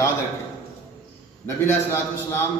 یاد رکھیں نبی علیہ الصلوۃ والسلام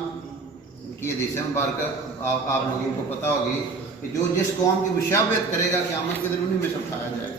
کی حدیث مبارکہ آپ لوگوں کو پتہ ہوگی کہ جو جس قوم کی مشابہت کرے گا قیامت کے دن انہیں میں سے اٹھایا جائے گا۔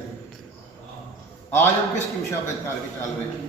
آج ہم کس کی مشابہت کر کے چل رہے ہیں؟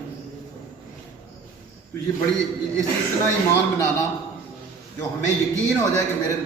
تو یہ بڑی اس اتنا ایمان بنانا جو ہمیں یقین ہو جائے کہ میرے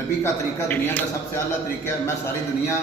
نبی کا طریقہ دنیا کا سب سے اعلیٰ طریقہ ہے، میں ساری دنیا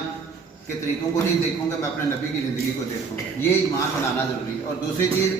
کے طریقوں کو نہیں دیکھوں گا، میں اپنے نبی کی زندگی کو دیکھوں گا، یہ ایمان بنانا ضروری ہے۔ اور دوسری چیز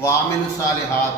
وعامل الصالحات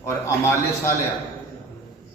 اور اعمال صالحہ،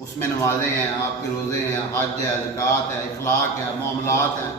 اس میں نمازیں ہیں، آپ کے روزے ہیں، حج ہے، زکوٰۃ ہے، اخلاق ہے، معاملات ہیں،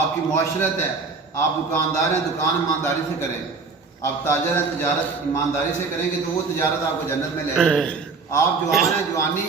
آپ کی معاشرت ہے، آپ دکاندار ہیں دکان ایمانداری سے کریں، آپ تاجر ہیں تجارت ایمانداری سے کریں گے تو وہ تجارت آپ کو جنت میں لے جائے گی۔ آپ جوان ہیں جوانی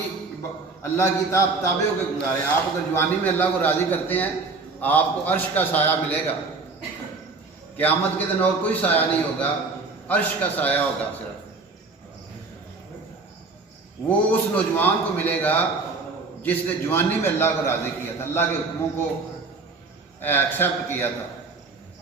اللہ کی تابع ہو کے گزاریں، آپ اگر جوانی میں اللہ کو راضی کرتے ہیں آپ کو عرش کا سایہ ملے گا، قیامت کے دن اور کوئی سایہ نہیں ہوگا، عرش کا سایہ ہوگا صرف۔ وہ اس نوجوان کو ملے گا جس نے جوانی میں اللہ کو راضی کیا تھا، اللہ کے حکموں کو ایکسیپٹ کیا تھا۔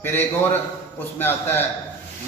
پھر ایک اور اس میں آتا ہے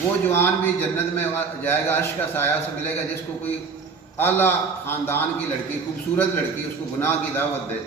وہ جوان بھی جنت میں جائے گا، عرش کا سایہ سے ملے گا جس کو کوئی اعلیٰ خاندان کی لڑکی، خوبصورت لڑکی اس کو گناہ کی دعوت دے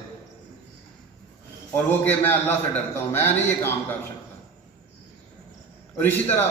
اور وہ کہ میں اللہ سے ڈرتا ہوں، میں نہیں یہ کام کر سکتا۔ اور اسی طرح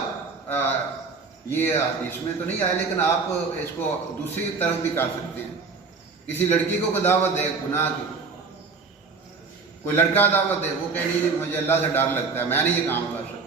یہ اس میں تو نہیں آئے لیکن آپ اس کو دوسری طرف بھی کر سکتے ہیں۔ کسی لڑکی کو دعوت دے گناہ کی، کوئی لڑکا دعوت دے، وہ کہ نہیں مجھے اللہ سے ڈر لگتا ہے، میں نہیں یہ کام کر سکتا۔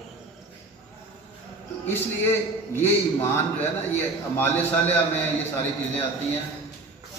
اس لیے یہ ایمان جو ہے نا، یہ اعمال صالحہ میں یہ ساری چیزیں آتی ہیں۔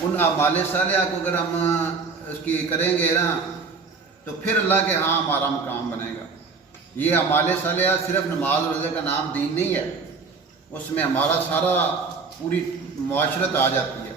ان اعمال صالحہ کو اگر ہم اس کی کریں گے نا تو پھر اللہ کے ہاں ہمارا مقام بنے گا۔ یہ اعمال صالحہ صرف نماز روزے کا نام دین نہیں ہے، اس میں ہمارا سارا پوری معاشرت آ جاتی ہے،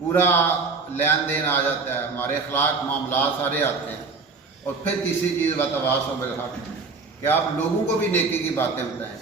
پورا لین دین آ جاتا ہے، ہمارے اخلاق معاملات سارے آتے ہیں۔ اور پھر تیسری چیز وتواصوا بالحق، کہ آپ لوگوں کو بھی نیکی کی باتیں بتائیں،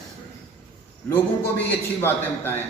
لوگوں کو بھی اچھی باتیں بتائیں۔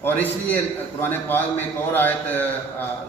اور اس لیے قرآن پاک میں ایک اور آیت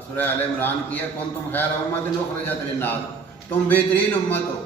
سورہ آل عمران کی ہے، کنتم خیر امۃ اخرجت للناس، تم بہترین امت ہو،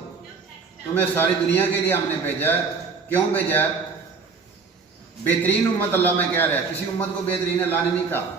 تمہیں ساری دنیا کے لیے ہم نے بھیجا ہے۔ کیوں بھیجا ہے؟ بہترین امت اللہ میں کہہ رہا ہے، کسی امت کو بہترین اللہ نے نہیں کہا،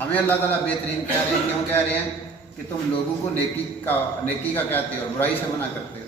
ہمیں اللہ تعالیٰ بہترین کہہ رہے ہیں۔ کیوں کہہ رہے ہیں؟ کہ تم لوگوں کو نیکی کا کہتے ہو اور برائی سے منع کرتے ہو،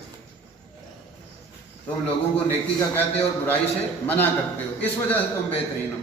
تم لوگوں کو نیکی کا کہتے ہو اور برائی سے منع کرتے ہو، اس وجہ سے تم بہترین ہو۔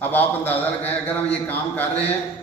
اب آپ اندازہ لگائیں اگر ہم یہ کام کر رہے ہیں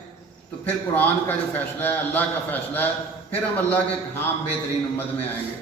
تو پھر قرآن کا جو فیصلہ ہے، اللہ کا فیصلہ ہے، پھر ہم اللہ کے ہاں بہترین امت میں آئیں گے،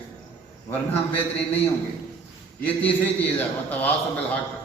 ورنہ ہم بہترین نہیں ہوں گے۔ یہ تیسری چیز ہے وتواصوا بالحق،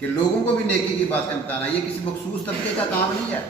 کہ لوگوں کو بھی نیکی کی باتیں بتانا۔ یہ کسی مخصوص طبقے کا کام نہیں ہے،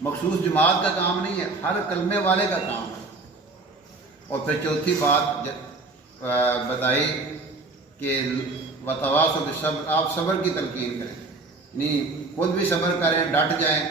مخصوص جماعت کا کام نہیں ہے، ہر کلمے والے کا کام ہے۔ اور پھر چوتھی بات بتائی کہ وتواصوا بالصبر، آپ صبر کی تلقین کریں، یعنی خود بھی صبر کریں، ڈٹ جائیں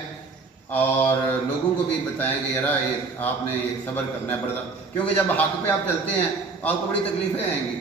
اور لوگوں کو بھی بتائیں کہ یار یہ آپ نے یہ صبر کرنا ہے برداشت، کیونکہ جب حق پہ آپ چلتے ہیں آپ کو بڑی تکلیفیں آئیں گی۔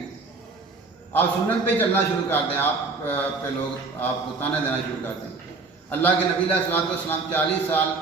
آپ سنت پہ چلنا شروع کر دیں، آپ پہ لوگ آپ کو تانے دینا شروع کر دیں۔ اللہ کے نبی علیہ الصلوۃ والسلام 40 سال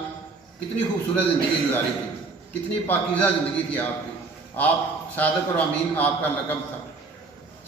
کتنی خوبصورت زندگی گزاری تھی، کتنی پاکیزہ زندگی تھی آپ کی، آپ صادق اور امین آپ کا لقب تھا،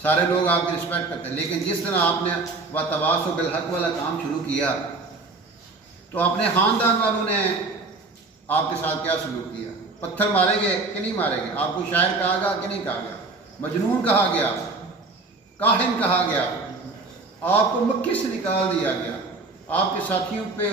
سارے لوگ آپ کی رسپیکٹ کرتے ہیں۔ لیکن جس طرح آپ نے وتواصوا بالحق والا کام شروع کیا تو اپنے خاندان والوں نے آپ کے ساتھ کیا سلوک کیا؟ پتھر مارے گے کہ نہیں مارے گے؟ آپ کو شاعر کہا گیا کہ نہیں کہا گیا؟ مجنون کہا گیا، کاہن کہا گیا، آپ کو مکے سے نکال دیا گیا، آپ کے ساتھیوں پہ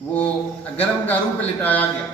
وہ گرم گاروں پہ لٹایا گیا،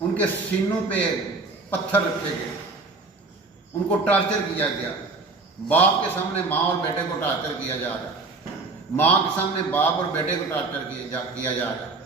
ان کے سینوں پہ پتھر رکھے گئے، ان کو ٹارچر کیا گیا۔ باپ کے سامنے ماں اور بیٹے کو ٹارچر کیا جا رہا ہے، ماں کے سامنے باپ اور بیٹے کو ٹارچر کیا جا رہا ہے،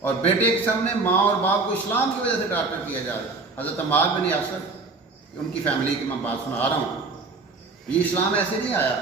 اور بیٹے کے سامنے ماں اور باپ کو اسلام کی وجہ سے ٹارچر کیا جا رہا ہے۔ حضرت عمار بن یاسر، ان کی فیملی کی میں بات سنا رہا ہوں، یہ اسلام ایسے نہیں آیا،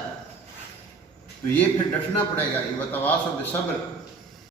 تو یہ پھر ڈٹنا پڑے گا۔ یہ وتواصوا بالصبر